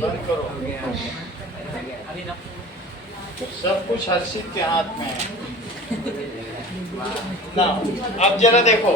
बंद करो। सब कुछ हर्षित के हाथ में है ना। अब जरा देखो,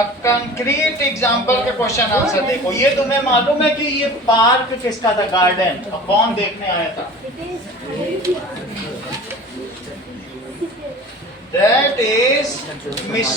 अब कंक्रीट एग्जांपल के क्वेश्चन आंसर देखो। ये तुम्हें मालूम है कि ये पार्क किसका था, गार्डन, और कौन देखने आया था? दैट इज मिस,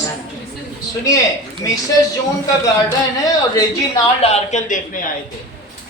सुनिए, मिसेस जॉन का गार्डन है और रेजिनाल्ड आर्केल देखने आए थे,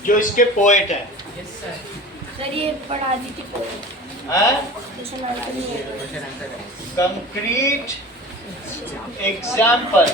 जो इसके पोएट हैं। सर ये पढ़ा दी थी कंक्रीट एग्जाम्पल।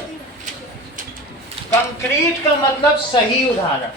कंक्रीट का मतलब सही उदाहरण।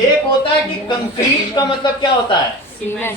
एक होता है कि कंक्रीट का मतलब क्या होता है,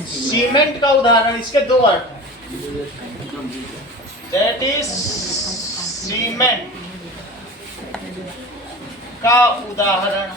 सीमेंट का उदाहरण। इसके दो अर्थ हैं, दैट इज सीमेंट का उदाहरण।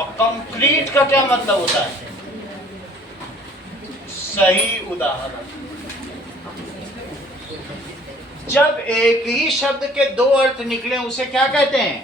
और कंक्रीट का क्या मतलब होता है, सही उदाहरण। जब एक ही शब्द के दो अर्थ निकले उसे क्या कहते हैं,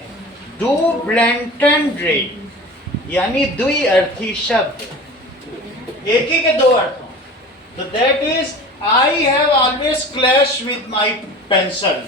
डू ब्लेंटेंड्रे, यानी द्वि अर्थी शब्द, एक ही के दो अर्थ हो। तो that is I have always clash with my pencil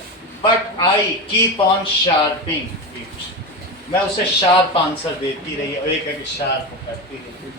but I keep on sharping it. मैं उसे शार्प आंसर देती रही और एक एक शार्प करती रही।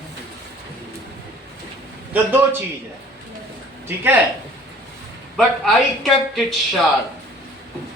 तो दो चीज है, ठीक है। But I kept it sharp,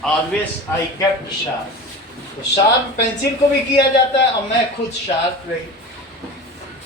always I kept sharp. तो शार्प पेंसिल को भी किया जाता है और मैं खुद शार्प रही।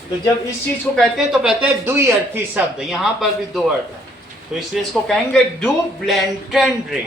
तो जब इस चीज को कहते हैं तो कहते हैं द्विअर्थी शब्द। यहां पर भी दो अर्थ है, तो इसलिए इसको कहेंगे डू ब्लेंटेंड्रे।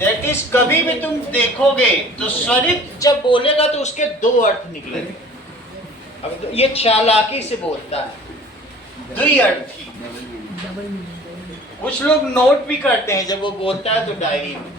दैट इज, कभी भी तुम देखोगे तो स्वरित जब बोलेगा तो उसके दो अर्थ निकलेंगे। अब तो ये चालाकी से बोलता है, द्विअर्थी। कुछ लोग नोट भी करते हैं जब वो बोलता है तो डायरी में,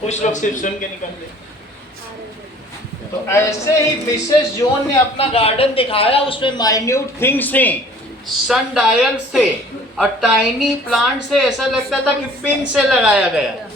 कुछ लोग सिर्फ सुन के निकलते हैं। तो ऐसे ही मिसेस जॉन ने अपना गार्डन दिखाया, उसमें माइन्यूट थिंग्स थी, सनडायल से और टाइनी प्लांट से ऐसा लगता था कि पिन से लगाया गया।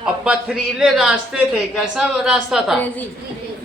और पथरीले रास्ते थे, कैसा रास्ता था,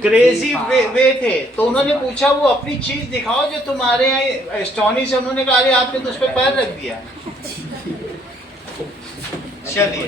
क्रेजी वे थे। तो उन्होंने पूछा वो अपनी चीज दिखाओ जो तुम्हारे यहाँ एस्टोनी से। उन्होंने कहा अरे आपने तो उस पर पैर रख दिया। चलिए,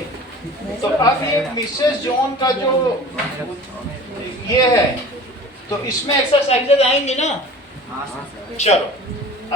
तो अब ये मिसेस जॉन का जो ये है, तो इसमें एक्सरसाइजेज आएंगी ना। चलो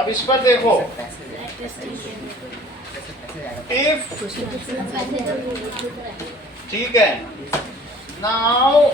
अब इस पर देखो, इफ, ठीक है, नाउ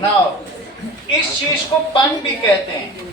नाउ इस चीज को पन भी कहते हैं।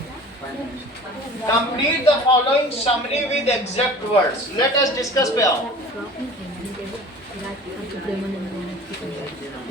Complete the following summary with exact words. Let us discuss पे आओ।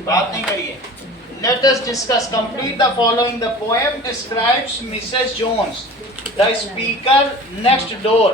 बात नहीं करिए। Let us discuss. Complete the following. The poem describes Mrs. Jones, the speaker next door.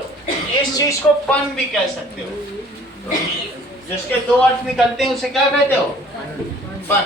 इस चीज को पन भी कह सकते हो, जिसके दो अर्थ निकलते हैं उसे क्या कहते हो, पन।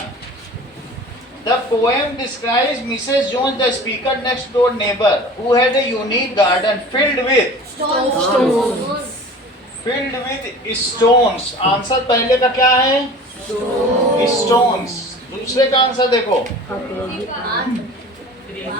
The poem describes Mrs. Jones, the speaker next door neighbor, who had a unique garden filled with stones. Filled with stones. Answer पहले का क्या है, stones। दूसरे का आंसर देखो,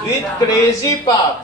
with crazy path,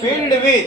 filled with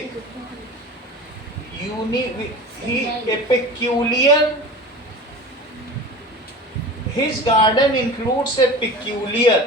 a peculiar. His garden includes a peculiar,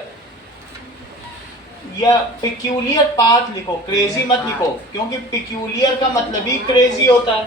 या peculiar path लिखो, crazy मत लिखो, क्योंकि peculiar का मतलब ही crazy होता है।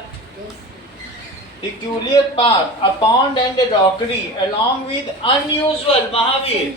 Peculiar path, a pond and a rockery, along with unusual, Mahavir,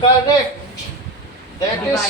correct, that is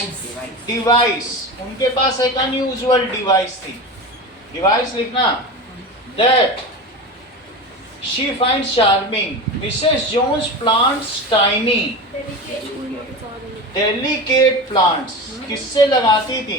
device। उनके पास एक unusual device थी, device लिखना, that she finds charming. Mrs. Jones plants tiny, delicate plants. किससे लगाती थी?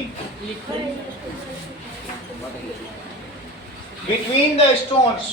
Between the stones,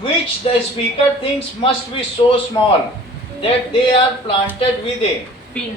which the speaker thinks must be so small that they are planted with a pin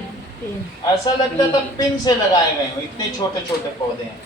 ऐसा लगता था pin से लगाए गए हो, इतने छोटे छोटे पौधे हैं.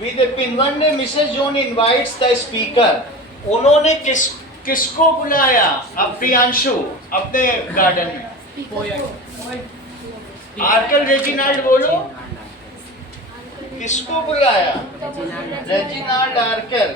With a pin. One day Mrs. Jones invites the speaker. उन्होंने किसको बुलाया? अब प्रियांशु अपने गार्डन में. आर्कल रेजिनाल्ड बोलो. किसको बुलाया? Reginald आर्कल.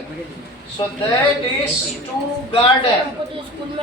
So that is to garden.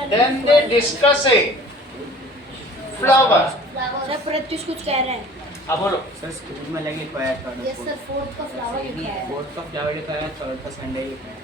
Then they discuss a flower. Sir Pratyush कुछ कह रहे हैं. हाँ बोलो. सर स्कूल में लगे खोया था यस सर, फोर्थ का फ्लावर लिखा है. फोर्थ का फ्लावर लिखा है, थर्ड का संडे लिखा है.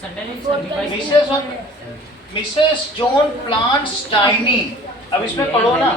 संडे ने फोर्थ का मिसेस जॉन प्लांट्स टाइनी. अब इसमें पढ़ो ना.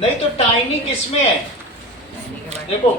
नहीं तो टाइनी किसमें है? देखो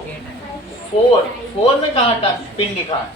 फोर में कहा पिन लिखा है?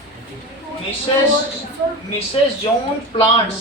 Mrs John plants.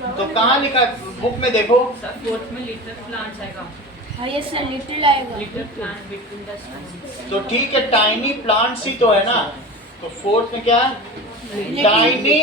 तो कहाँ लिखा है? बुक में देखो. सर फोर्थ में लिटिल प्लांट्स आएगा. हाँ ये सर लिटिल आएगा. Little plant between the stones. तो ठीक है, टाइनी प्लांट्स ही तो है ना. तो फोर्थ में क्या है? टाइनी.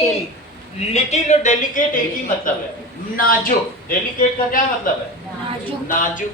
लिटिल और डेलिकेट एक ही मतलब है. नाजुक. डेलिकेट का क्या मतलब है? नाजुक.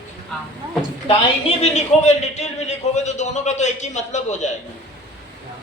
टाइनी भी लिखोगे, लिटिल भी लिखोगे तो दोनों का तो एक ही मतलब हो जाएगा.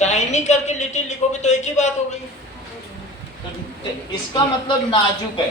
टाइनी करके लिटिल लिखोगे तो एक ही बात हो गई. तो इसका मतलब नाजुक है.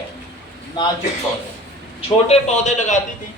नाजुक पौधे, छोटे पौधे लगाती थी.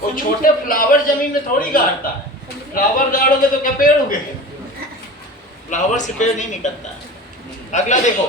वो छोटे फ्लावर जमीन में थोड़ी गाड़ता है. फ्लावर गाड़ोगे तो क्या पेड़ उगेगा? फ्लावर से पेड़ नहीं निकलता है. अगला देखो,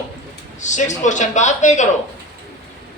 6th क्वेश्चन. बात नहीं करो,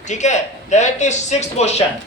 ठीक है? That is 6th question.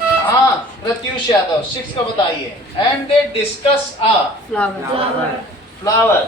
हाँ प्रत्युष यादव 6 का बताइए. And they discuss a flower.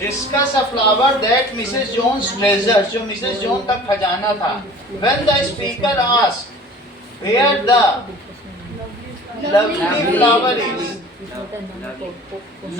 Discuss a flower that Mrs. Jones treasures, जो मिसेस जोन का खजाना था. When the speaker asked where the lovely flower is,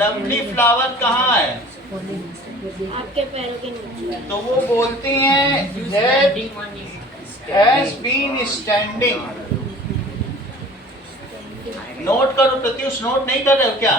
lovely flower कहाँ है? आपके पैरों के नीचे. तो वो बोलती हैं that has been standing. Note करो प्रत्युष. नोट नहीं कर रहे हो क्या?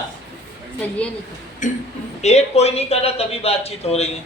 एक कोई नहीं कर रहा तभी बातचीत हो रही है.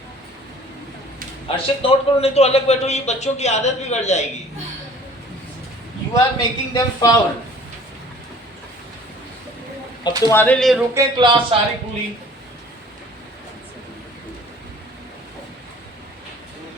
अर्षित नोट करो, नहीं तो अलग बैठो. ये बच्चों की आदत बिगड़ जाएगी. You are making them foul. अब तुम्हारे लिए रुके क्लास सारी पूरी.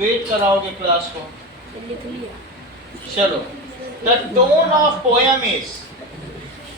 वेट कराओगे क्लास को. लिख लिया. चलो. The tone of poem is,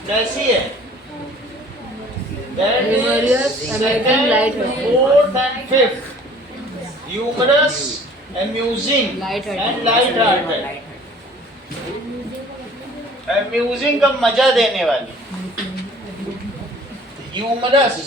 कैसी है? That is second, fourth and fifth. Humorous, amusing and light-hearted. Amusing का मजा देने वाली. Humorous.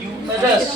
Humorous.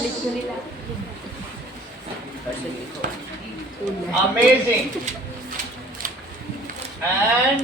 Amazing. And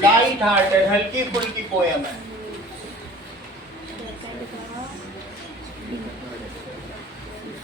light hearted. हल्की फुल्की पोयम है.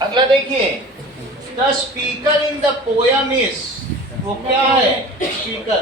अगला देखिए. The speaker in the poem is, वो क्या है? स्पीकर.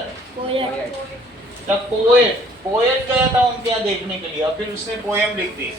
The poet. पोएट गया था उनके यहाँ देखने के लिए और फिर उसने पोयम लिख दी.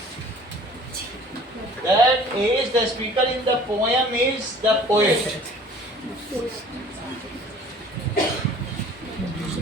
That is the speaker in the poem is the poet.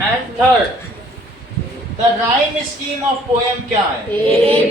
And third, the rhyme scheme of poem क्या है?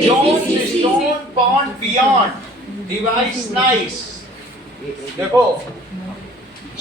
Jones stone pond beyond, device nice. देखो,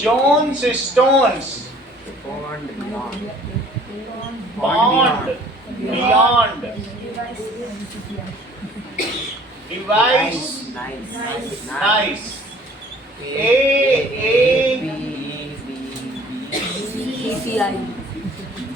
Jones stones pond beyond, device nice.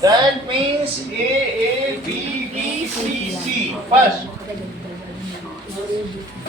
That means AABBCC. First.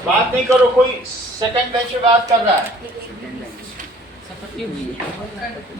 बात नहीं करो. कोई second bench पे बात कर रहा है.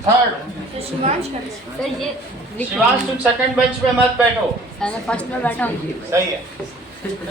थर्ड, तो शिवांश कर सर ये शिवांश तुम सेकंड बेंच पे मत बैठो। मैं फर्स्ट में बैठा हूँ। सही है।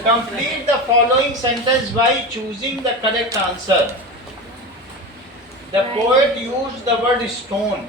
Complete the following sentence by choosing the correct answer. The poet used the word stone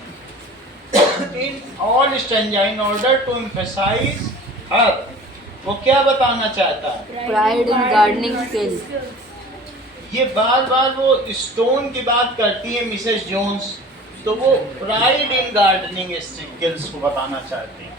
in all stanza in order to emphasize her. वो क्या बताना चाहता है? Pride in gardening skills. ये बार बार वो स्टोन की बात करती है मिसेस जोन्स, तो वो प्राइड इन गार्डनिंग स्किल्स को बताना चाहती हैं।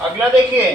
अगला देखिए,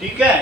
ठीक है।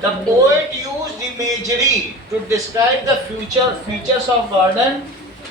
The poet used imagery to describe the features of garden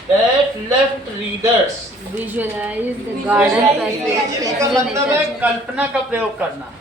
that left readers. Visualize the garden imagery का मतलब है कल्पना का प्रयोग करना,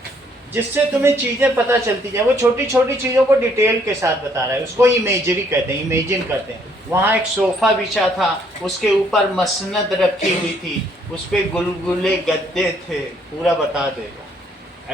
जिससे तुम्हें चीजें पता चलती जाए। वो छोटी छोटी चीजों को डिटेल के साथ बता रहा है, उसको इमेजरी कहते हैं, इमेजिन करते हैं। वहाँ एक सोफा बिछा था, उसके ऊपर मसनद रखी हुई थी, उस पे गुलगुले गद्दे थे, पूरा बता देगा।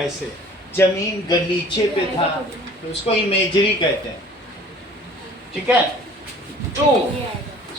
ऐसे जमीन गलीचे पे था, तो उसको इमेजरी कहते हैं, ठीक है। 2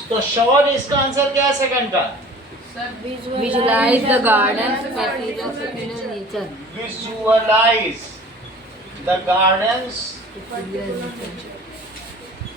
तो श्योर इसका आंसर क्या है सेकंड का? Visualize the garden particular nature. Visualize the gardens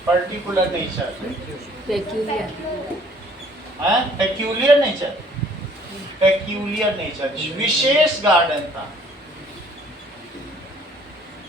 particular nature. Peculiar. हाँ, peculiar nature, peculiar nature, विशेष गार्डन था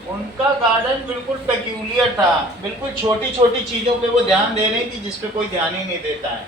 उनका। गार्डन बिल्कुल पेक्यूलियर था, बिल्कुल छोटी छोटी चीजों पे वो ध्यान दे रही थी जिस पे कोई ध्यान ही नहीं देता है।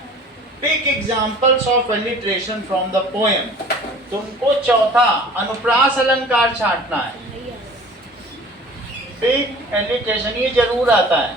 Pick examples of alliteration from the poem. तुमको चौथा अनुप्रास अलंकार छांटना है। पिक एलिट्रेशन, ये जरूर आता है।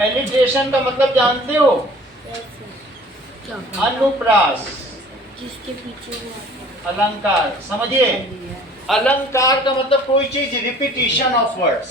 एलिट्रेशन का मतलब जानते हो? अनुप्रास जिसके पीछे वो आता अलंकार, समझिए। अलंकार का मतलब कोई चीज रिपीटिशन ऑफ वर्ड्स,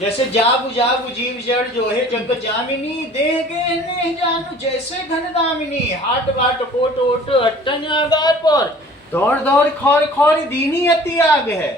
जैसे जाबु जाबु जीव जड़ जो है जग जामिनी देह गहने जानू जैसे घन दामिनी हाट बाट कोट ओट अट्टन आगार पर दौड़ दौड़ खौर खौर दीनी अति आग है।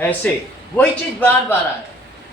ऐसे वही चीज बार बार आए।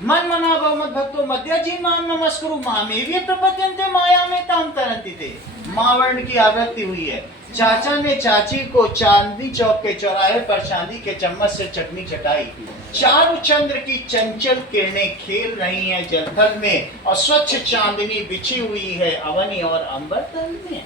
मन मना बहुमत भक्तो मध्य जी माम नमस्कुरु मामेव्य प्रपद्यन्ते माया में ताम तरंती थे। माँ वर्ण की आवृत्ति हुई है। चाचा ने चाची को चांदनी चौक के चौराहे पर चांदी के चम्मच से चटनी चटाई। चारु चंद्र की चंचल किरणें खेल रही हैं जलथल में और स्वच्छ चांदनी बिछी हुई है अवनी और अंबर तल में।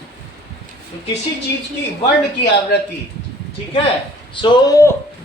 तो किसी चीज की वर्ण की आवृत्ति, ठीक है। सो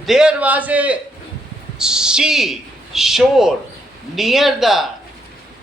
देयर वाज ए सी शोर नियर द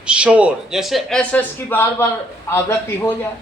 शोर, जैसे एस एस की बार बार आवृत्ति हो जाए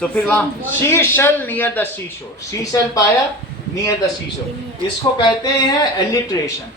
तो फिर वहां शी शेल नियर द सी शोर, शी शेल पाया नियर द सी शोर। इसको कहते हैं एलिट्रेशन।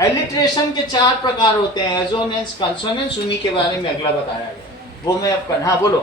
एलिट्रेशन के 4 प्रकार होते हैं, एजोनेंस, कंसोनेंस, उन्हीं के बारे में अगला बताया गया, वो मैं अब कर। हाँ बोलो।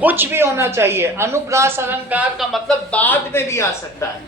कुछ भी होना चाहिए। अनुप्रास अलंकार का मतलब बाद में भी आ सकता है,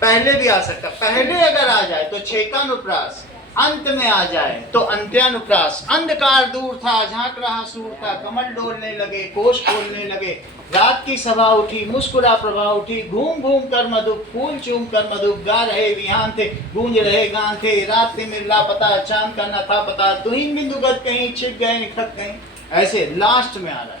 पहले भी आ सकता है। पहले अगर आ जाए तो छेकानुप्रास, अंत में आ जाए तो अंत्यानुप्रास। अंधकार दूर था, झांक रहा सूर था, कमल डोलने लगे, कोश खोलने लगे, रात की सभा उठी, मुस्कुरा प्रभा उठी, घूम घूम कर मधुप, फूल चूम कर मधुप, गा रहे विहान थे, गूंज रहे गान थे, रात से मिला पता, चांद का न था पता, तुहिन बिंदुगत कहीं छिप गए निखट कहीं। ऐसे लास्ट में आ रहा है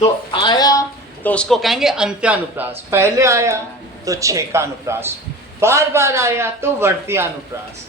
तो आया तो उसको कहेंगे अंत्यानुप्रास। पहले आया तो छेकानुप्रास, बार बार आया तो वर्त्यानुप्रास।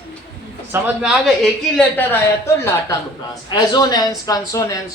समझ में आ गया? एक ही लेटर आया तो लाटानुप्रास। एजोनेंस, कंसोनेंस।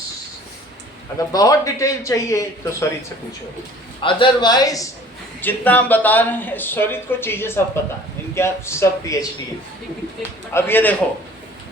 अगर बहुत डिटेल चाहिए तो स्वरित से पूछो, अदरवाइज जितना हम बता रहे हैं स्वरित को चीजें सब पता है, इनका सब पीएचडी है। अब ये देखो,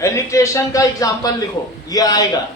एलिट्रेशन का एग्जांपल लिखो, ये आएगा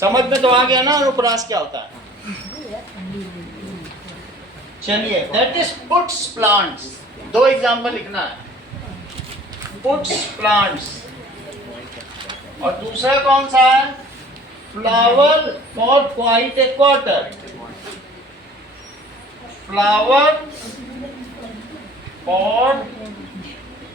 समझ में तो आ गया ना अनुप्रास क्या होता है। चलिए, that is puts plants. 2 example लिखना है, पुट्स प्लांट्स। और दूसरा कौन सा है? Flower for quite a quarter. Flower for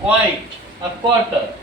quite a quarter.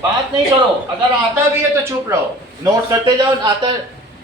बात नहीं करो, अगर आता भी है तो चुप रहो, नोट करते जाओ। आता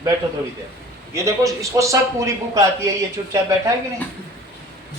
बैठो थोड़ी देर। ये देखो इसको सब पूरी बुक आती है, ये चुपचाप बैठा है कि नहीं।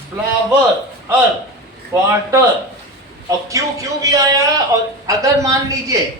फ्लावर, अर्थ, क्वार्टर और क्यू क्यू भी आया। और अगर मान लीजिए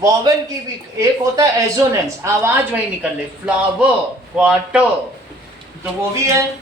वॉवेल की भी एक होता है एजोनेंस, आवाज वही निकल रही, फ्लावर, क्वार्टर, तो वो भी है।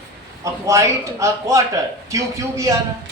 क्वाइट, क्वार्टर, क्यू क्यू भी आ रहा है।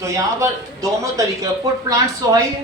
तो यहाँ पर दोनों तरीके, पुट प्लांट्स तो है ही है,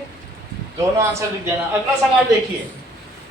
दोनों आंसर लिख देना। अगला सवाल देखिए,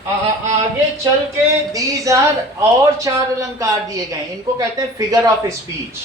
आगे चल के दीज आर और 4 अलंकार दिए गए, इनको कहते हैं फिगर ऑफ स्पीच।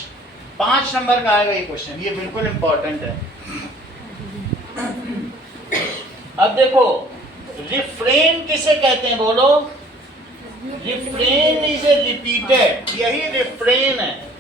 5 नंबर का आएगा ये क्वेश्चन, ये बिल्कुल इंपॉर्टेंट है। अब देखो रिफ्रेन किसे कहते हैं, बोलो। रिफ्रेन इज ए रिपीटेड, यही रिफ्रेन है।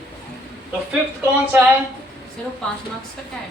तो फिफ्थ कौन सा है? सर वो 5 मार्क्स का क्या है?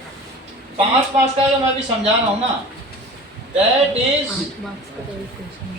5 मार्क्स का है, मैं भी समझा रहा हूं ना। दैट इज,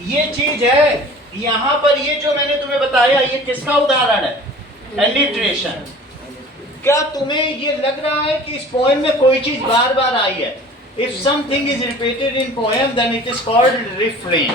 ये चीज है यहाँ पर, ये जो मैंने तुम्हें बताया ये किसका उदाहरण है? एलिट्रेशन। क्या तुम्हें ये लग रहा है कि इस पोएम में कोई चीज बार बार आई है? If something is repeated in poem, then it is called refrain.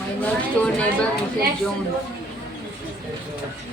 My next door neighbor, Mrs. Jones.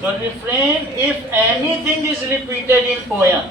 So refrain, if anything is repeated in poem,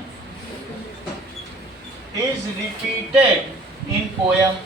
is repeated in poem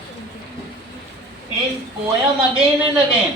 again and again.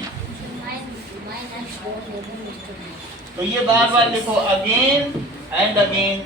तो ये बार बार लिखो, again and again।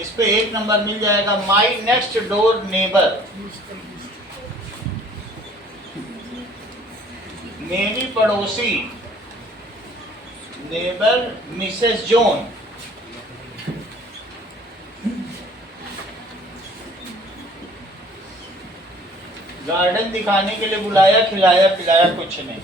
इस पे 1 number मिल जाएगा। My next door neighbour, मेरी पड़ोसी, neighbour Mrs zone. Garden दिखाने के लिए बुलाया, खिलाया पिलाया कुछ नहीं।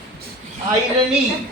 आयरनी,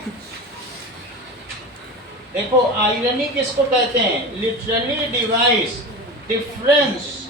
देखो आयरनी किसको कहते हैं? लिटरली डिवाइस डिफरेंस,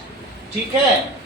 ठीक है,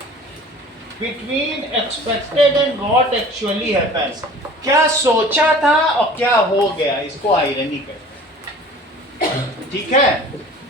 between expected and what actually happens. क्या सोचा था और क्या हो गया, इसको आयरनी कहते हैं, ठीक है।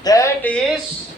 दैट इज,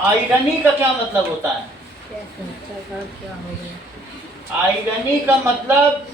आयरनी का क्या मतलब होता है? क्या हो गया? आयरनी का मतलब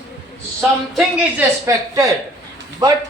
something is expected but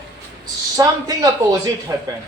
something opposite happened।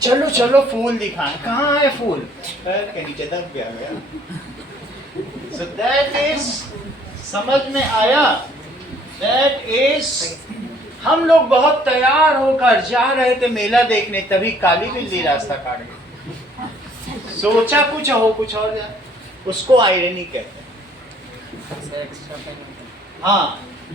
चलो चलो फूल दिखाएं, कहाँ है फूल? पैर के नीचे दब गया। So that is, समझ में आया? That is, हम लोग बहुत तैयार होकर जा रहे थे मेला देखने, तभी काली बिल्ली रास्ता काट गई। सोचा कुछ हो कुछ और जाए, उसको आयरनी कहते हैं। हाँ,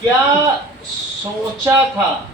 क्या सोचा था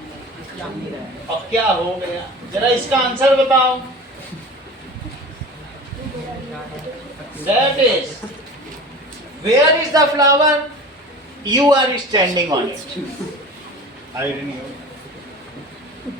और क्या हो गया? जरा इसका आंसर बताओ। That is, where is the flower? You are standing on it। Irony हो,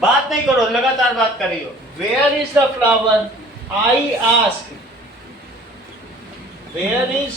बात नहीं करो, लगातार बात करियो। Where is the flower? I ask, where is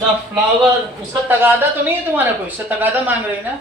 the flower? उसका तगादा तो नहीं है तुम्हारा कोई? उससे तगादा मांग रहे ना,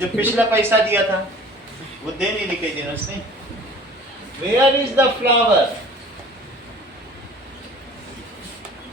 जो पिछला पैसा दिया था वो दे नहीं लिखे जिनस ने। Where is the flower?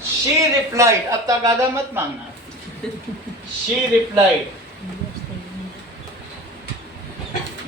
She replied, अब तगादा मत मांगना। She replied,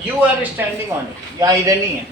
you are standing on it। ये आयरनी है।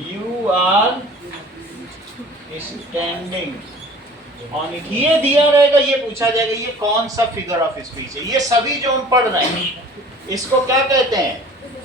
You are standing on it। ये दिया रहेगा, ये पूछा जाएगा ये कौन सा फिगर ऑफ स्पीच है। ये सभी जो हम पढ़ रहे हैं इसको क्या कहते हैं?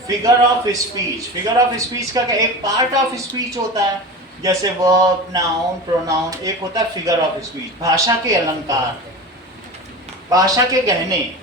Figure of speech. Figure of speech का एक पार्ट ऑफ स्पीच होता है, जैसे वर्ब, नाउन, प्रोनाउन। एक होता है फिगर ऑफ स्पीच, भाषा के अलंकार, भाषा के गहने।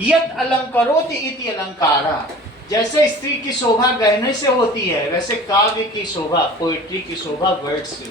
यत अलंकरोति इति अलंकारा। जैसे स्त्री की शोभा गहने से होती है, वैसे काव्य की शोभा, पोएट्री की शोभा वर्ड से।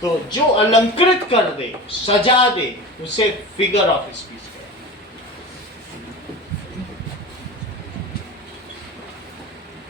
तो जो अलंकृत कर दे, सजा दे, उसे फिगर ऑफ स्पीच कहते हैं।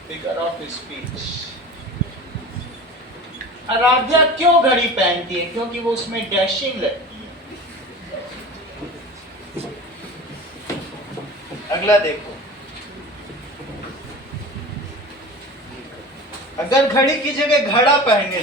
Figure of speech. आराध्या क्यों घड़ी पहनती है? क्योंकि वो उसमें डैशिंग लगती है। अगला देखो, अगर घड़ी की जगह घड़ा पहने।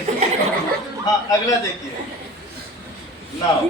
हाँ, अगला देखिए। Now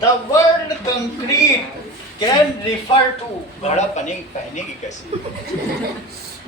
the word concrete can refer to, घड़ा पहनेगी कैसे?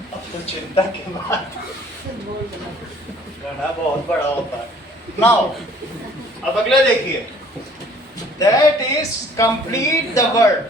अब तो चिंता की बात, घड़ा बहुत बड़ा होता है। नाउ अब अगला देखिए, that is complete the word.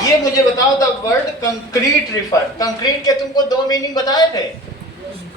ये मुझे बताओ, the word concrete refer, concrete के तुमको दो मीनिंग बताए थे,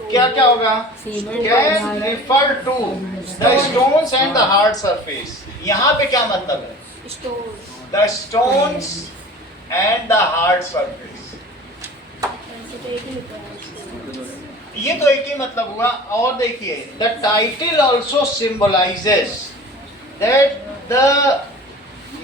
क्या क्या होगा? Can refer to the stones and the hard surface. यहाँ पे क्या मतलब है? Stone the stones and the hard surface, ऐसे तो एक ही होता है। ये तो एक ही मतलब हुआ। और देखिए, the title also symbolises that the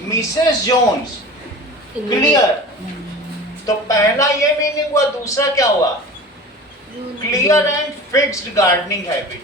Mrs Jones clear. तो पहला ये मीनिंग हुआ, दूसरा क्या हुआ? Clear and fixed gardening habit.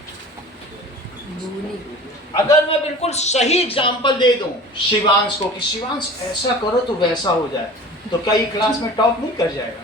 अगर मैं बिल्कुल सही एग्जांपल दे दूं शिवांश को कि शिवांश ऐसा करो तो वैसा हो जाए, तो क्या ये क्लास में टॉप नहीं कर जाएगा?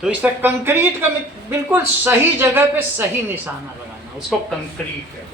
तो इस तरह कंक्रीट का बिल्कुल सही जगह पे सही निशाना लगाना, उसको कंक्रीट है।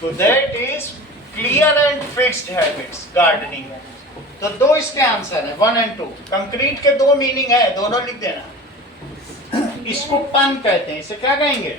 तो that is clear and fixed habits gardening. तो दो इसके आंसर है, 1 और 2। कंक्रीट के दो मीनिंग है, दोनों लिख देना। इसको पन कहते हैं, इसे क्या कहेंगे?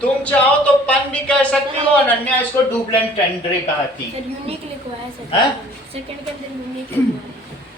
तुम चाहो तो पन भी कह सकती हो, अनन्या इसको डुप्लेंट टेंडरे कहती है। सर यूनिक लिखवा है सर, हैं? सेकंड के अंदर यूनिक लिखवा है।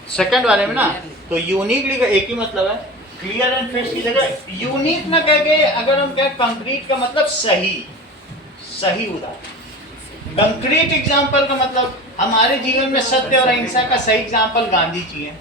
सेकंड वाले में ना, तो यूनिक लिखा, एक ही मतलब है, क्लियर एंड फिक्स्ड की जगह यूनिक ना कह के अगर हम कहें कंक्रीट का मतलब सही, सही उदाहरण। कंक्रीट एग्जाम्पल का मतलब हमारे जीवन में सत्य और अहिंसा का सही एग्जाम्पल गांधी जी हैं।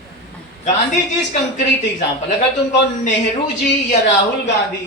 Gandhi ji is concrete example. अगर तुम कहो नेहरू जी या राहुल गांधी,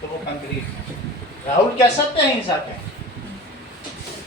तो वो कंक्रीट है। राहुल क्या सत्य अहिंसा क्या?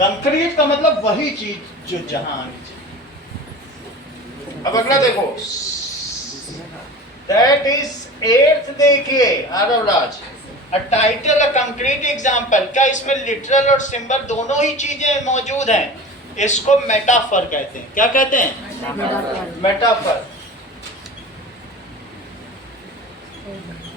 कंक्रीट का मतलब वही चीज जो जहां आनी चाहिए। अब अगला देखो, दैट इज 8th। देखिए Aarav Raj, a title a concrete example. क्या इसमें लिटरल और सिंबल दोनों ही चीजें मौजूद हैं? इसको मेटाफर कहते हैं। क्या कहते हैं? मेटाफर।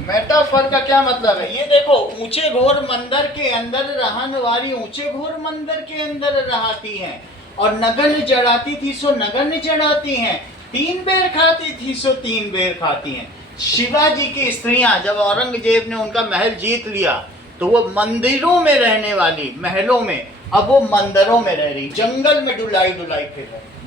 मेटाफर का क्या मतलब है? ये देखो, ऊंचे घोर मंदिर के अंदर रहन वाली ऊंचे घोर मंदिर के अंदर रहती हैं, और नगन चढ़ाती थी सो नगन चढ़ाती हैं, 3 बेर खाती थी सो 3 बेर खाती हैं। शिवाजी की स्त्रियां, जब औरंगजेब ने उनका महल जीत लिया, तो वो मंदिरों में रहने वाली, महलों में, अब वो मंदिरों में रह रही, जंगल में डुलाई डुलाई फिर रही,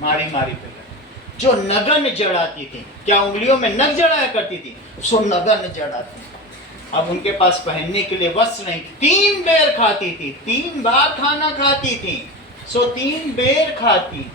मारी मारी फिर रही। जो नगन जड़ाती थी, क्या उंगलियों में नग जड़ाया करती थी, सो नगन जड़ाती। अब उनके पास पहनने के लिए वस्त्र नहीं, 3 बेर खाती थी, 3 बार खाना खाती थी, सो 3 बेर खाती,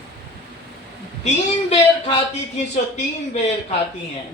3 बेर खाती थी सो 3 बेर खाती हैं।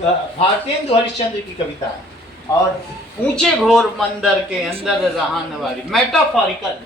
भारतेंदु हरिश्चंद्र की कविता है। और ऊंचे घोर मंदिर के अंदर रहने वाली, मेटाफोरिकल,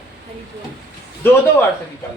दो अर्थ निकल।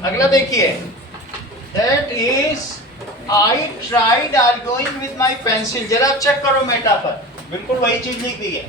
अगला देखिए, that is I tried arguing with my pencil. जरा चेक करो मेटाफर, बिल्कुल वही चीज लिख दी है।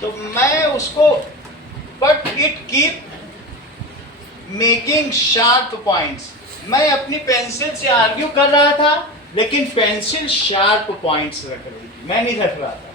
तो मैं उसको, but it keep making sharp points. मैं अपनी पेंसिल से आर्ग्यू कर रहा था, लेकिन पेंसिल शार्प पॉइंट्स रख रही थी, मैं नहीं रख रहा था।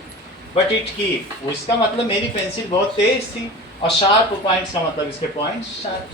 बट इट कीप, वो इसका मतलब मेरी पेंसिल बहुत तेज थी, और शार्प पॉइंट्स का मतलब इसके पॉइंट्स शार्प।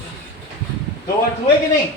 दो अर्थ हुए कि नहीं?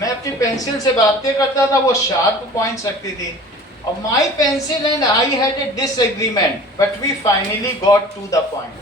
मैं अपनी पेंसिल से बातें करता था, वो शार्प पॉइंट्स रखती थी। और my pencil and I had a disagreement, but we finally got to the point.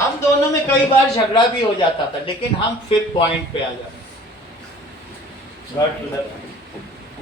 हम दोनों में कई बार झगड़ा भी हो जाता था, लेकिन हम फिर पॉइंट पे आ जाते,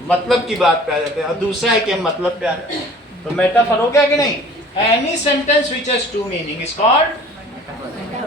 मतलब की बात पे आ जाते हैं। और दूसरा है कि हम मतलब पे आ जाते हैं। तो मेटाफर हो गया कि नहीं? Any sentence which has 2 meaning is called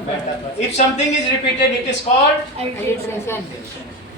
metaphor. If something is repeated it is called,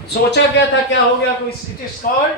सोचा क्या था, क्या हो गया, इट इज कॉल्ड।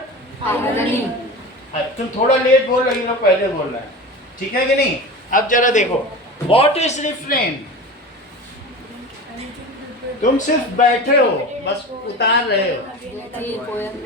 तुम थोड़ा लेट बोल रही हो, पहले बोल रहा है, ठीक है कि नहीं? अब जरा देखो, व्हाट इज रिफ्रेन? तुम सिर्फ बैठे हो, बस उतार रहे हो।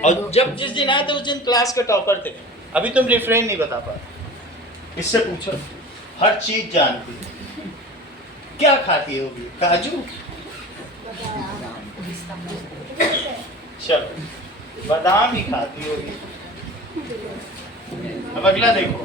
और जब जिस दिन आए थे उस दिन क्लास के टॉपर थे, अभी तुम रिफ्रेन नहीं बता पाते। इससे पूछो, हर चीज जानती है। क्या खाती होगी? काजू? चलो, बादाम ही खाती होगी। अब अगला देखो।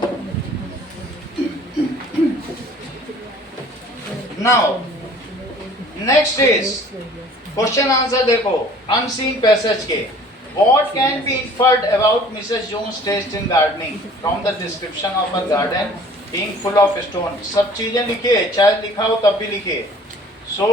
Now next is question answer देखो अनसीन पैसेज के. What can be inferred about Mrs. Jones' taste in gardening from the description of her garden being full of stones? सब चीजें लिखिए, चाहे लिखा हो तब भी लिखिए. So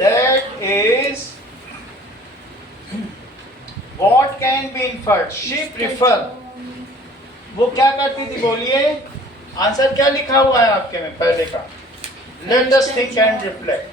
that is what can be inferred. She prefer. वो क्या करती थी बोलिए? आंसर क्या लिखा हुआ है आपके में पहले का? Let us think and reflect.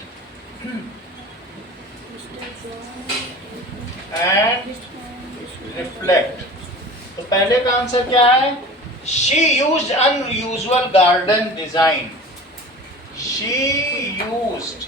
And reflect. तो पहले का आंसर क्या है? She used unusual garden design. She used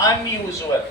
unusual.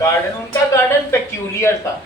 Garden, उनका गार्डन पेक्यूलियर था.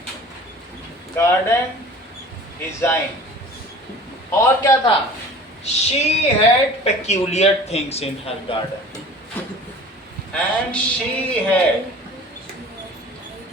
Garden design. और क्या था? She had peculiar things in her garden. And she had.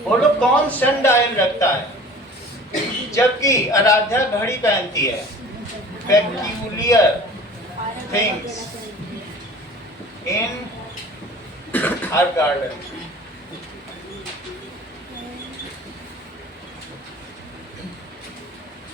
बोलो कौन सनडायल रखता है जबकि आराध्या घड़ी पहनती है? Peculiar things in her garden.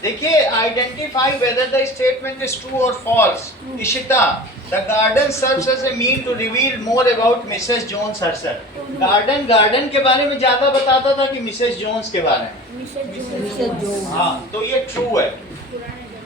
देखिए, identify whether the statement is true और false. Ishita, the garden serves as a mean to reveal more about Mrs Jones herself. Garden के बारे में ज्यादा बताता था कि मिसेस जोन्स के बारे में? Mrs Jones. हाँ, तो ये ट्रू है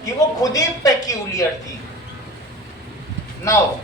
कि वो खुद ही पेक्यूलियर थी. Now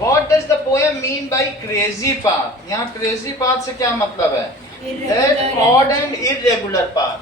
what does the poem mean by crazy path? यहाँ क्रेजी पाथ से क्या मतलब है? That odd and irregular path.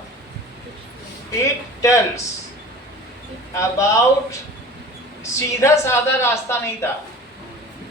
It tells about सीधा साधा रास्ता नहीं था,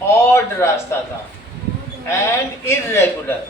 ऑड रास्ता था, एंड इररेगुलर.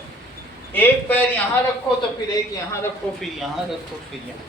एक पैर यहाँ रखो तो फिर एक यहाँ रखो, फिर यहाँ रखो, फिर यहाँ.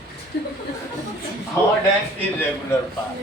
Odd and irregular path.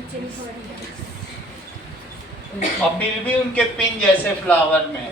और फिर भी उनके पिन जैसे फ्लावर में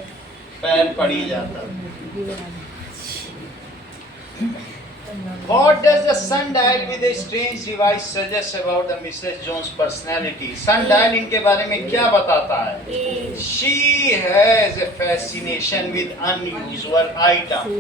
पैर पड़ी जाता. What does the sundial with a strange device suggest about the Mrs. Jones' personality? Sundial इनके बारे में क्या बताता है? She has a fascination with unusual item.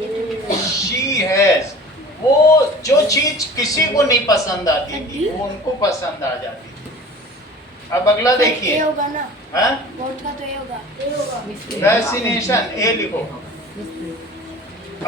She has. वो जो चीज किसी को नहीं पसंद आती थी वो उनको पसंद आ जाती थी. अब अगला देखिए. ये होगा ना? हाँ? बोर्ड का तो ये होगा. ये होगा. Fascination, ए लिखो.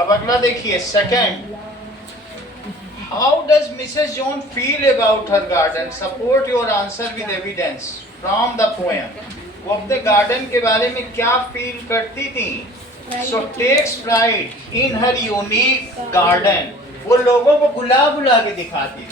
अब अगला देखिए, second. How does Mrs. Jones feel about her garden? Support your answer with evidence from the poem. वो अपने गार्डन के बारे में क्या फील करती थी? So takes pride in her unique garden. वो लोगों को बुला बुला के दिखाती थी.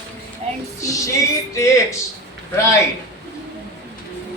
And She takes pride.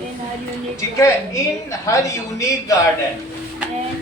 in her unique. ठीक है? In her unique garden. And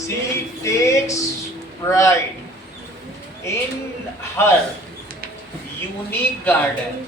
She takes pride in her unique garden.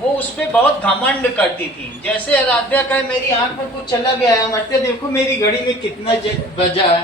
वो उस पे बहुत घमंड करती थी. जैसे आराध्या का मेरी आंख में कुछ चला गया है, मरते देखो मेरी घड़ी में कितना बजा है,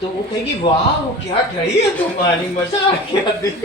तो वो कहेगी वाह वो क्या घड़ी है तुम्हारी, मजा आ गया देख.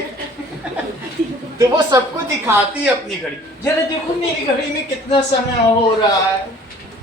तो वो सबको दिखाती है अपनी घड़ी, जरा देखो मेरी घड़ी में कितना समय हो रहा है.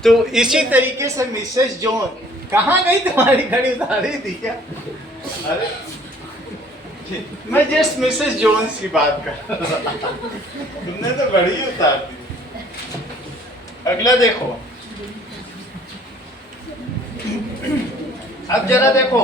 तो इसी तरीके से मिसेस जोन, कहाँ गई तुम्हारी घड़ी, उतारी थी क्या? अरे मैं जस्ट मिसेस जोन्स की बात कर रहा था, तुमने तो घड़ी ही उतार दी. अगला देखो. अब जरा देखो,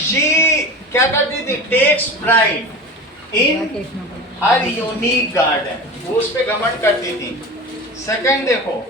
शी क्या करती थी? Takes pride in her unique garden. वो उस पे घमंड करती थी. सेकंड देखो,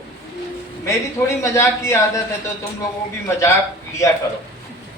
मेरी थोड़ी मजाक की आदत है तो तुम लोगों भी मजाक लिया करो.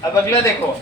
अब अगला देखो.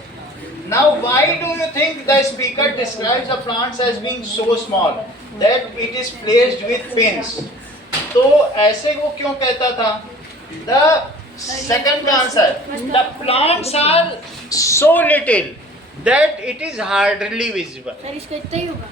Now why do you think the speaker describes the plants as being so small that it is placed with pins? तो ऐसे वो क्यों कहता था? The second answer, the plants are so little that it is hardly visible. Sir इसका इतना ही होगा.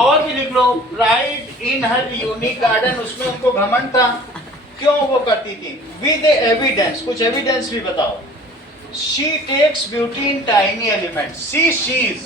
और भी लिख लो. Pride in her unique garden, उसमें उनको घमंड था. क्यों वो करती थी? With evidence, कुछ एविडेंस भी बताओ. She takes beauty in tiny elements. See, she's.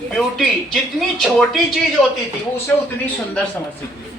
Beauty, जितनी छोटी चीज होती थी वो उसे उतनी सुंदर समझती थी,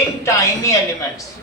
इन टाइनी एलिमेंट्स।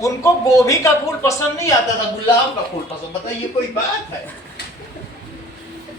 उनको गोभी का फूल पसंद नहीं आता था, गुलाब का फूल पसंद। बताइए कोई बात है?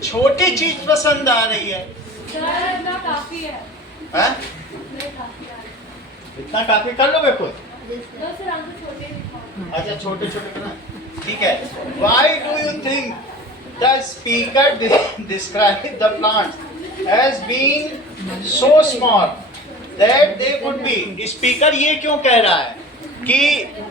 छोटी चीज पसंद आ रही है। इतना काफी है। हैं? इतना काफी कर लोगे खुद? बस रंग छोटे दिखाओ। अच्छा छोटे छोटे करना, ठीक है। Why do you think the speaker describe the plants as being so small that they could be? Speaker ये क्यों कह रहा है कि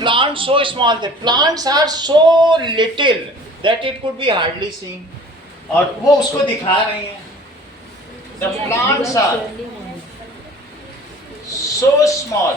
plants so small थे? Plants are so little that it could be hardly seen, और वो उसको दिखा रही हैं। The plants are so small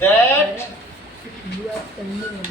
that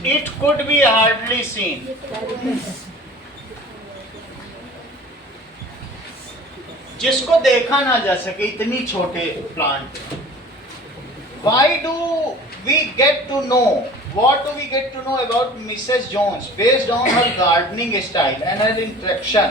it could be hardly seen. जिसको देखा ना जा सके, इतनी छोटे plant. Why do we get to know? What do we get to know about Mrs. Jones based on her gardening style and her interaction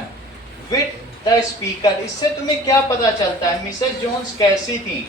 with the speaker? इससे तुम्हें क्या पता चलता है मिसेस जोन्स कैसी थी?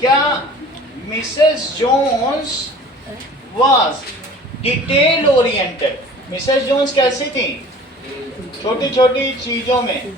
क्या Mrs Jones was detail oriented? Mrs Jones कैसी थी? छोटी छोटी चीजों में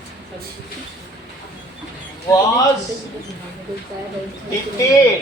was detail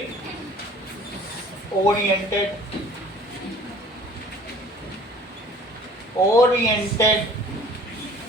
oriented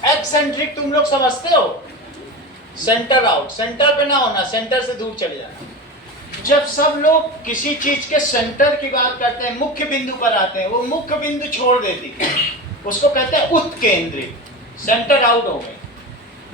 एक्सेंट्रिक तुम लोग समझते हो? सेंटर आउट, सेंटर पे ना होना, सेंटर से दूर चले जाना। जब सब लोग किसी चीज के सेंटर की बात करते हैं, मुख्य बिंदु पर आते हैं, वो मुख्य बिंदु छोड़ देती है, उसको कहते हैं उत्केंद्रित, सेंटर आउट हो गए।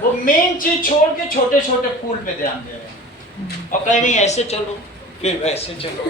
वो मेन चीज छोड़ के छोटे छोटे फूल पे ध्यान दे रहे हैं और कहीं नहीं ऐसे चलो फिर वैसे चलो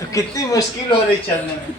तो कितनी मुश्किल हो रही चलने में।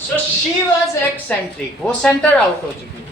सो शी वाज एक्सेंट्रिक, वो सेंटर आउट हो चुकी थी,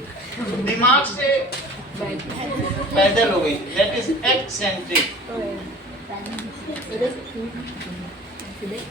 दिमाग से पैदल हो गई, दैट इज एक्सेंट्रिक।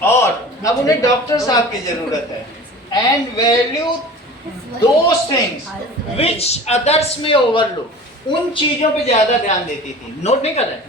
और अब उन्हें डॉक्टर साहब की जरूरत है। And value those things which others में ओवरलुक, उन चीजों पे ज्यादा ध्यान देती थी। नोट नहीं कर रहे?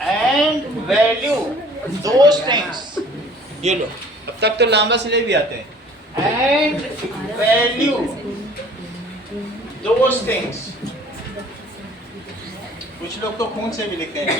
एंड वैल्यू दोस थिंग्स, ये लो, अब तक तो लांबा से ले भी आते हैं। एंड वैल्यू दोस थिंग्स, कुछ लोग तो खून से भी लिखते हैं।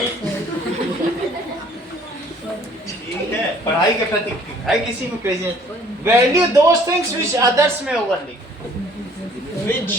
ठीक है, पढ़ाई के प्रति है किसी में crazy. Value those things which others में ओवरलुक, विच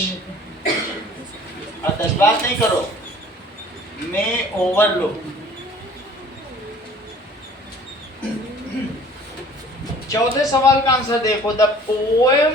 अदर्स, बात नहीं करो, में ओवरलुक। चौथे सवाल का आंसर देखो। The poem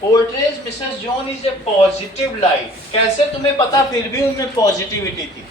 portrays Mrs John is a positive light. कैसे तुम्हें पता फिर भी उनमें पॉजिटिविटी थी?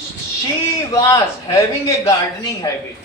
She was having a gardening habit,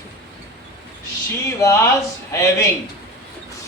she was having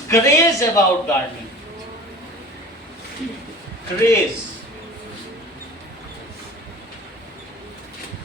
craze about gardening, craze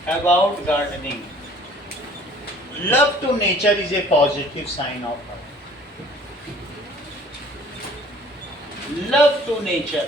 about gardening. Love to nature is a positive sign of her. Love to nature.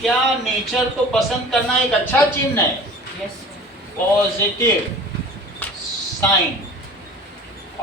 क्या nature को पसंद करना एक अच्छा चिन्ह है? Yes. Positive sign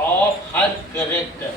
of her character.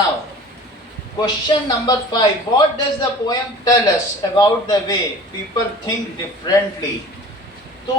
Now, question number 5. What does the poem tell us about the way people think differently? तो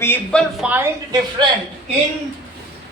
people find different in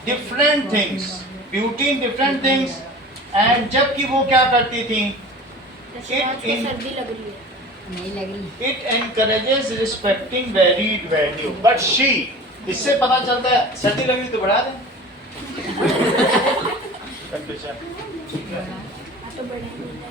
different things, beauty in different things, and जबकि वो क्या करती थी? सर्दी लग रही है। नहीं लग रही। It encourages respecting varied value, but she, इससे पता चलता है सर्दी लग रही तो बढ़ा दें। तो बढ़ाएंगे ना,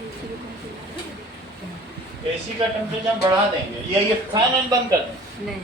एसी का टेम्परेचर बढ़ा देंगे, ये फैन एंड बंद कर दें। नहीं।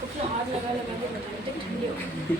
कुछ हाथ लगा लगा के बताएंगे तो ठंडी होगी।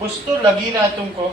कुछ तो लग ही रहा है तुमको।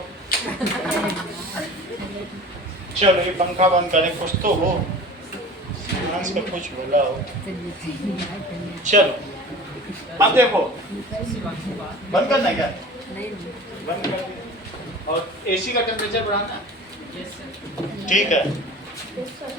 चलो ये पंखा बंद करें, कुछ तो हो, हंस का कुछ बोला हो। चलो अब देखो AC बंद हुआ। बंद करना है क्या? नहीं बंद कर दिया। और एसी का टेम्परेचर बढ़ाना है? Yes, sir. ठीक है, सर,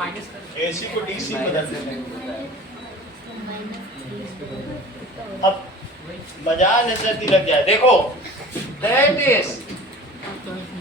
minus कर। एसी को डीसी बदल देते हैं। अब मजाल नजर लग जाए। देखो, that is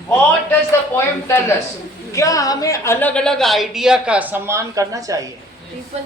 what does the poem tell us? क्या हमें अलग अलग आइडिया का सम्मान करना चाहिए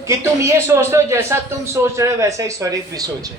कि तुम ये सोचते हो जैसा तुम सोच रहे हो वैसा ही स्वरूप भी सोचे?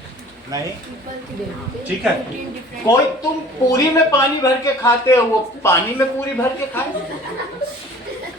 नहीं, ठीक है। कोई तुम पूरी में पानी भर के खाते हो, वो पानी में पूरी भर के खाए,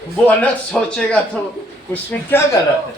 वो अलग सोचेगा, तो उसमें क्या गलत है?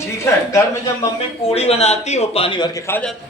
ठीक है, घर में जब मम्मी पूरी बनाती वो पानी भर के खा जाती।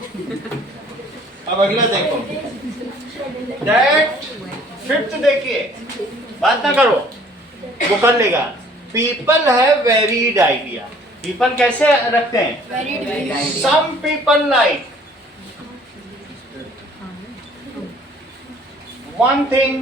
अब अगला देखो, दैट फिफ्थ देखिए, बात ना करो, वो कर लेगा। People have varied idea. People कैसे रखते हैं? Some people like one thing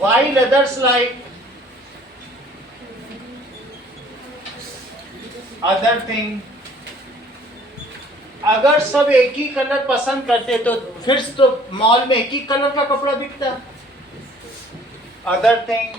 while others like other thing. अगर सब एक ही कलर पसंद करते तो फिर तो मॉल में एक ही कलर का कपड़ा बिकता। अदर थिंग,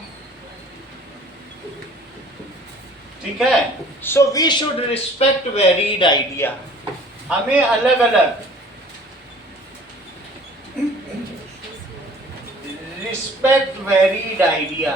ठीक है। So we should respect varied idea. हमें अलग अलग रिस्पेक्ट वेरीड आइडिया।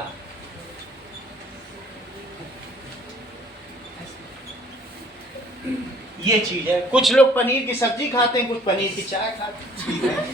ये चीज है। कुछ लोग पनीर की सब्जी खाते हैं, कुछ पनीर की चाय खाते हैं।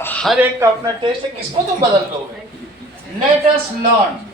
हर एक का अपना टेस्ट है, किसको तुम बदल दोगे? Let us learn.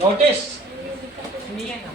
नोटिस नहीं आएगा।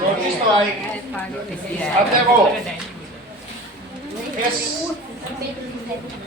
नोटिस तो आएगी। अब देखो,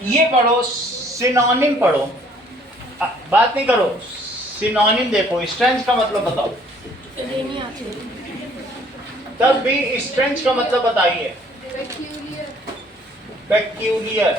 ये पढ़ो, सिनोनिम पढ़ो। बात नहीं करो, सिनोनिम देखो। स्ट्रेंथ का मतलब बताओ। तब भी स्ट्रेंथ का मतलब बताइए। पेक्यूलियर।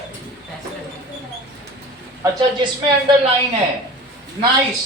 अच्छा, जिसमें अंडरलाइन है, नाइस।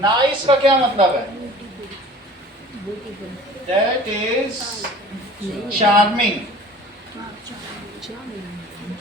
नाइस का क्या मतलब है? That is charming.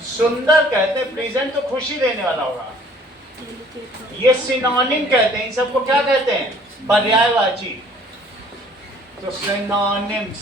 सुंदर कहते हैं, प्रेजेंट तो खुशी देने वाला होगा। ये सिनोनिम कहते हैं। इन सबको क्या कहते हैं? पर्यायवाची। तो सिनोनिम्स।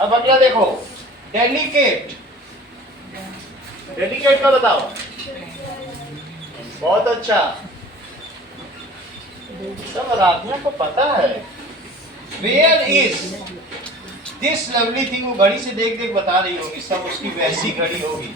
अब अगला देखो, डेलिकेट। डेलिकेट का बताओ। बहुत अच्छा, सब आदमियों को पता है। Where is this lovely thing? वो घड़ी से देख देख बता रही होगी, सब उसकी वैसी घड़ी होगी,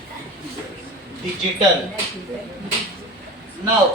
डिजिटल। नाउ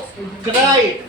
क्राइड,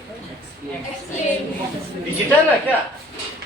डिजिटल है क्या?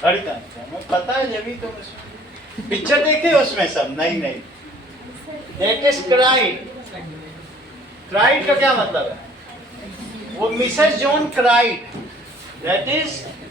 घड़ी का हमें पता है, जब भी तुम पिक्चर देखे हो उसमें सब। नहीं नहीं, दैट इज क्राइड। क्राइड का क्या मतलब है? वो Mrs John cried, that is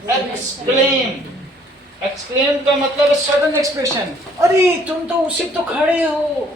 exclaimed. Exclaim का मतलब है सडन एक्सप्रेशन, अरे तुम तो उसी तो खड़े हो।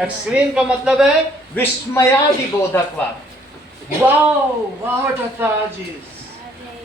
एक्सक्लेम का मतलब है विस्मयादिबोधक वाक्य। Wow, what a tragedy,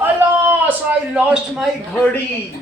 alas I lost my घड़ी।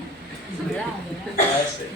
ऐसे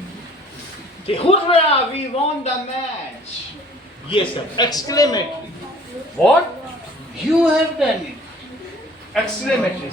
कि hurrah we won the match. ये सब exclamatory. What you have done it. Exclamatory.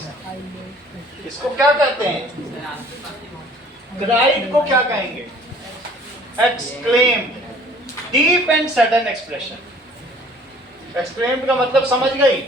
इसको क्या कहते हैं? क्राइड को क्या कहेंगे? Exclaimed. Deep and sudden expression. Exclaimed का मतलब समझ गई?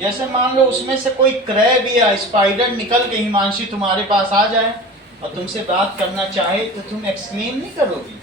जैसे मान लो उसमें से कोई क्रैब या स्पाइडर निकल के हिमांशी तुम्हारे पास आ जाए और तुमसे बात करना चाहे तो तुम एक्सक्लेम नहीं करोगी।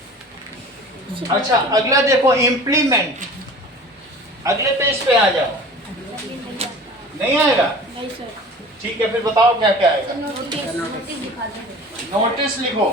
अच्छा, अगला देखो, इम्प्लीमेंट। अगले पेज पे आ जाओ। नहीं आएगा? ठीक है, फिर बताओ क्या क्या आएगा। नोटिस लिखो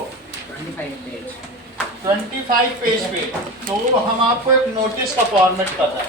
25 पेज पे। तो हम आपको एक नोटिस का फॉर्मेट पता है।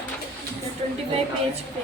25 पेज पे।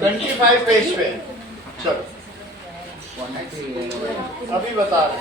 25 पेज पे। चलो अभी बता रहे।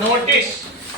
Notice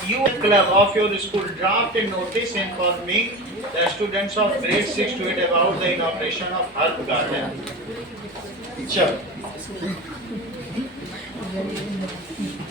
You club of your school draft a notice informing the students of grade 6 to 8 about the inauguration of herb garden. चलो,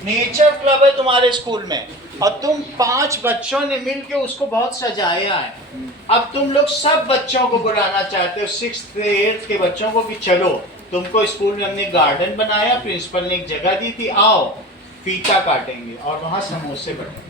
नेचर क्लब है तुम्हारे स्कूल में और तुम 5 बच्चों ने मिलके उसको बहुत सजाया है। अब तुम लोग सब बच्चों को बुलाना चाहते हो, 6th से 8th के बच्चों को कि चलो तुमको स्कूल में हमने गार्डन बनाया, प्रिंसिपल ने एक जगह दी थी, आओ फीता काटेंगे और वहां समोसे बनेंगे।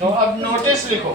तो अब नोटिस लिखो।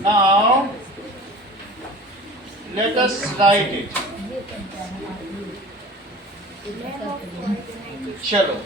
Now let us right it. चलो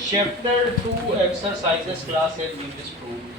Chapter 2 exercises class 8 in this program.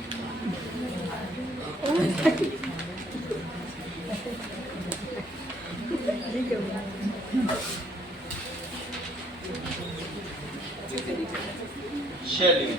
चलिए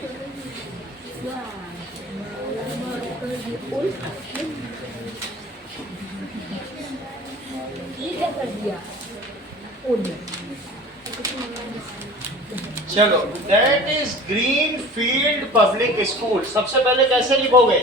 चलो, that is green field public school. सबसे पहले कैसे लिखोगे?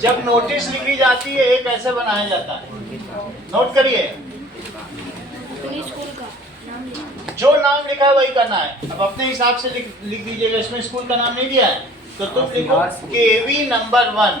जब नोटिस लिखी जाती है एक कैसे बनाया जाता है, नोट करिए। स्कूल का नाम लिखा, जो नाम लिखा है वही करना है। अब अपने हिसाब से लिख दीजिएगा। इसमें स्कूल का नाम नहीं दिया है तो तुम लिखो केवी नंबर 1,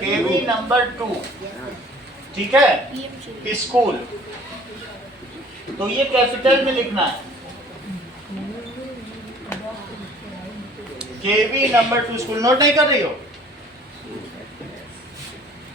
केवी नंबर 2, ठीक है, स्कूल। तो ये कैपिटल में लिखना है, केवी नंबर 2 स्कूल। नोट नहीं कर रही हो?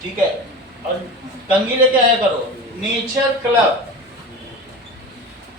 ठीक है। और कंघी लेके आया करो, नेचर क्लब।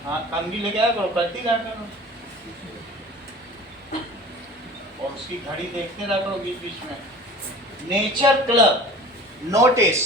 हाँ, कंघी लेके आया करो, करती रहा करो और उसकी घड़ी देखते रहा करो बीच बीच में। Nature club notice.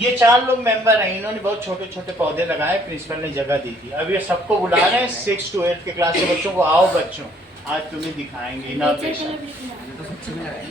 ये 4 लोग मेंबर हैं, इन्होंने बहुत छोटे छोटे पौधे लगाए, प्रिंसिपल ने जगह दी थी। अब ये सबको बुला रहे हैं 6 to 8 के क्लास के बच्चों को, आओ बच्चों आज तुम्हें दिखाएंगे इनॉग्रेशन।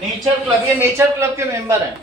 नेचर क्लब, ये नेचर क्लब के मेंबर हैं।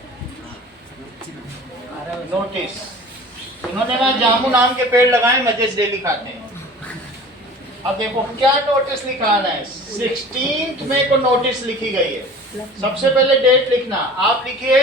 नोटिस, उन्होंने ना जामुन आम के पेड़ लगाए, मजे से डेली खाते हैं। अब देखो क्या नोटिस लिखा है, 16 मई को नोटिस लिखी गई है। सबसे पहले डेट लिखना, आप लिखिए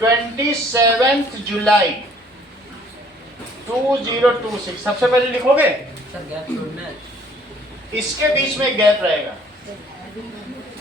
27 जुलाई 2026। सबसे पहले लिखोगे, इसके बीच में गैप रहेगा,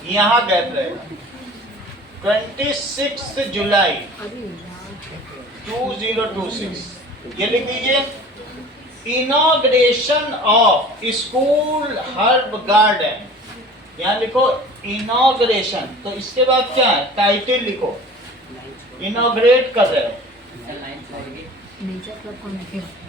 यहाँ गैप रहेगा। 26 जुलाई 2026 ये लिख दीजिए। Inauguration of school herb garden, यहाँ लिखो इनॉग्रेशन। तो इसके बाद क्या है, टाइटल लिखो, इनॉग्रेट कर रहे हो,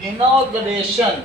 इनॉग्रेशन।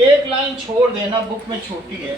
एक लाइन छोड़ देना, बुक में छोटी है,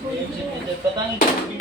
पता नहीं छोटी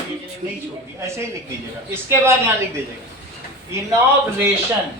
नहीं छोटी, ऐसे ही लिख दीजिएगा। इसके बाद यहाँ लिख दीजिएगा inauguration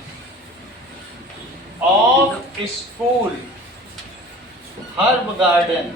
of school herb garden.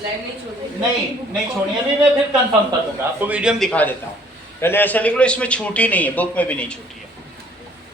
नहीं छोड़नी, अभी मैं फिर कंफर्म कर दूंगा, आपको वीडियो में दिखा देता हूँ। पहले ऐसे लिख लो, इसमें छूटी नहीं है, बुक में भी नहीं छूटी है,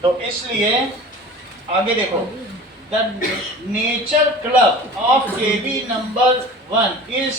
तो इसलिए आगे देखो। The nature club of KV number 1 is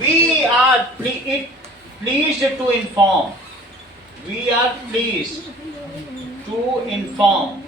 we are pleased to inform, we are pleased to inform.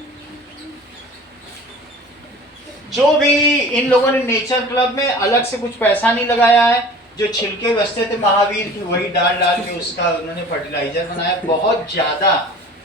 जो भी इन लोगों ने नेचर क्लब में अलग से कुछ पैसा नहीं लगाया है, जो छिलके बचते थे महावीर की वही डाल के उसका उन्होंने फर्टिलाइजर बनाया। बहुत ज्यादा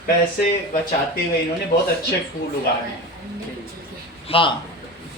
पैसे बचाते हुए इन्होंने बहुत अच्छे फूल उगाए हैं। हाँ,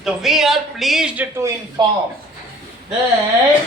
तो we are pleased to inform that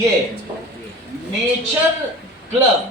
ये nature club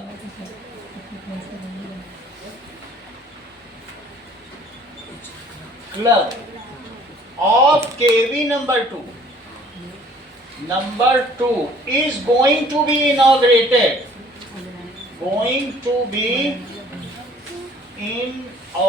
club of KV number 2. Number 2 is going to be inaugurated. Going to be inaugurated.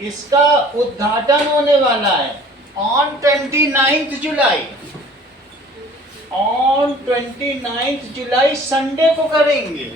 इसका उद्घाटन होने वाला है on 29th July. On 29th July Sunday को करेंगे.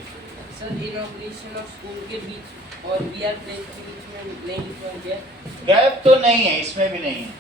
सर इनॉग्रेशन ऑफ स्कूल के बीच और बीआर प्लेस के बीच में नहीं लिखवाया गया। गैप तो नहीं है, इसमें भी नहीं है.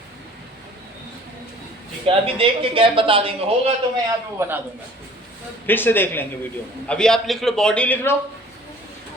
ठीक है, अभी देख के गैप बता देंगे, होगा तो मैं यहाँ पे वो बना दूंगा, फिर से देख लेंगे वीडियो में. अभी आप लिख लो, बॉडी लिख लो.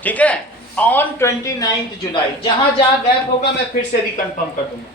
ठीक है, ऑन 29th जुलाई. जहां जहां गैप होगा मैं फिर से रिकन्फर्म कर दूंगा.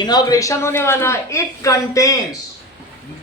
इनॉग्रेशन होने वाला है. It contains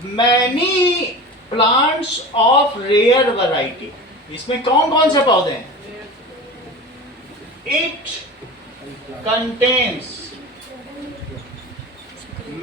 many plants of rare variety. इसमें कौन कौन से पौधे हैं? It contains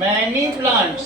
many plants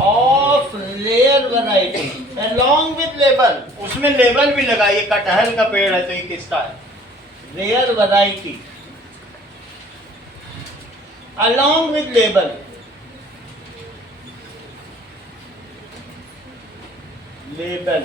of rare variety along with label. उसमें लेबल भी लगाइए, कटहल का पेड़ है तो ये किसका है? Rare variety along with label. Label.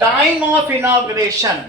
Time of inauguration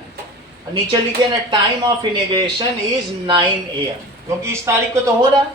नीचे लिखे ना, time of inauguration is 9 AM, क्योंकि इस तारीख को तो हो रहा है.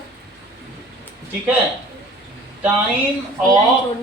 ठीक है, टाइम ऑफ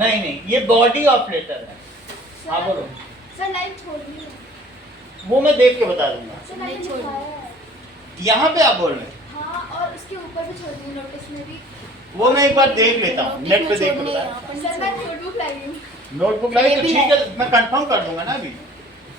नहीं, ये बॉडी ऑफ लेटर है. हाँ बोलो. सर लाइन छोड़नी है. वो मैं देख के बता दूंगा. सर लाइन लिखवाया है. यहाँ पे आप बोल रहे हैं, हाँ, और उसके ऊपर भी छोड़ दी, नोटिस में भी. वो मैं एक बार देख लेता हूँ, नेट पे देख के बता. सर मैं नोटबुक लाई. नोटबुक लाई तो ठीक है, मैं कंफर्म कर दूंगा ना अभी.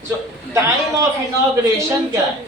सो टाइम ऑफ इनॉग्रेशन क्या है?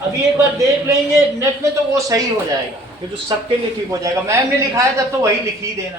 अभी एक बार देख लेंगे नेट में तो वो सही हो जाएगा, फिर तो सबके लिए ठीक हो जाएगा. मैम ने लिखा है तब तो वही लिख ही देना,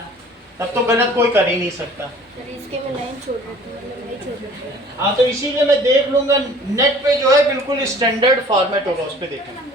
तब तो गलत कोई कर ही नहीं सकता. सर इसके मैं लाइन छोड़ रही थी, मतलब नहीं छोड़ रही थी. हाँ, तो इसीलिए मैं देख लूंगा. नेट पे जो है बिल्कुल स्टैंडर्ड फॉर्मेट होगा, उस पर देखेंगे.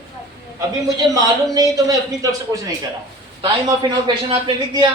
अभी मुझे मालूम नहीं तो मैं अपनी तरफ से कुछ नहीं कर रहा. टाइम ऑफ इनॉग्रेशन आपने लिख दिया.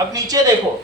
अब नीचे देखो,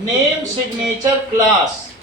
नेम सिग्नेचर क्लास.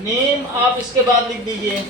नेम आप इसके बाद लिख दीजिए,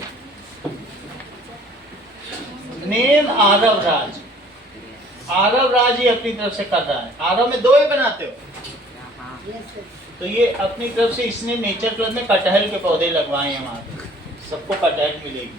नेम आरव राज. आरव राज ही अपनी तरफ से कर रहा है. आरव में 2 ही बनाते हो, तो ये अपनी तरफ से इसने नेचर क्लब में कटहल के पौधे लगवाए हैं. वहाँ सबको कटहल मिलेगी.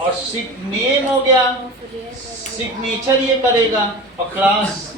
और नेम हो गया, सिग्नेचर ये करेगा, और क्लास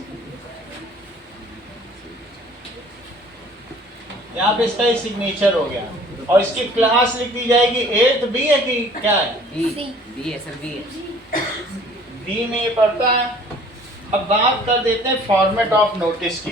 यहाँ पे इसका सिग्नेचर हो गया. और इसकी क्लास लिख दी जाएगी 8th B है कि क्या है? बी है सर, बी है. बी में ये पढ़ता है. अब बात कर देते हैं फॉर्मेट ऑफ नोटिस की.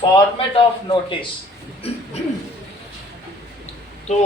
फॉर्मेट ऑफ नोटिस तो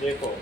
देखो,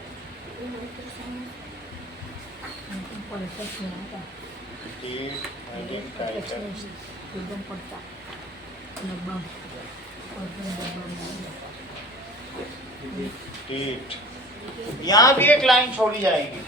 यहाँ भी एक लाइन छोड़ी जाएगी,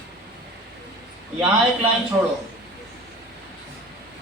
यहाँ एक लाइन छोड़ो,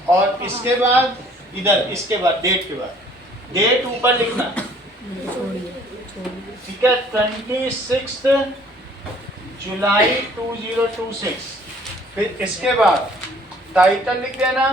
और इसके बाद इधर, इसके बाद डेट के बाद डेट ऊपर लिखना. ठीक है, 26 जुलाई 2026. फिर इसके बाद टाइटल लिख देना.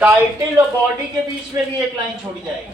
टाइटल और बॉडी के बीच में भी एक लाइन छोड़ी जाएगी.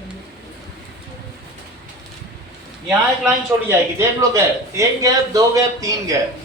यहाँ एक लाइन छोड़ी जाएगी, देख लो. Gap, 1 gap, 2 gap, 3 gap.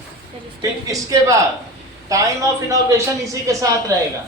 फिर इसके बाद टाइम ऑफ इनॉग्रेशन इसी के साथ रहेगा,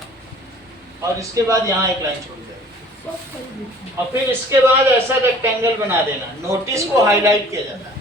और इसके बाद यहाँ एक लाइन छोड़ी जाएगी. और फिर इसके बाद ऐसा रेक्टेंगल बना देना. नोटिस को हाईलाइट किया जाता है.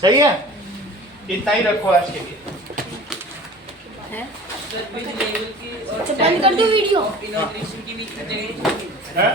सही है, इतना ही रखो आज के लिए. सर विद लेवल की और बंद कर दो वीडियो. इनॉग्रेशन की भी जगह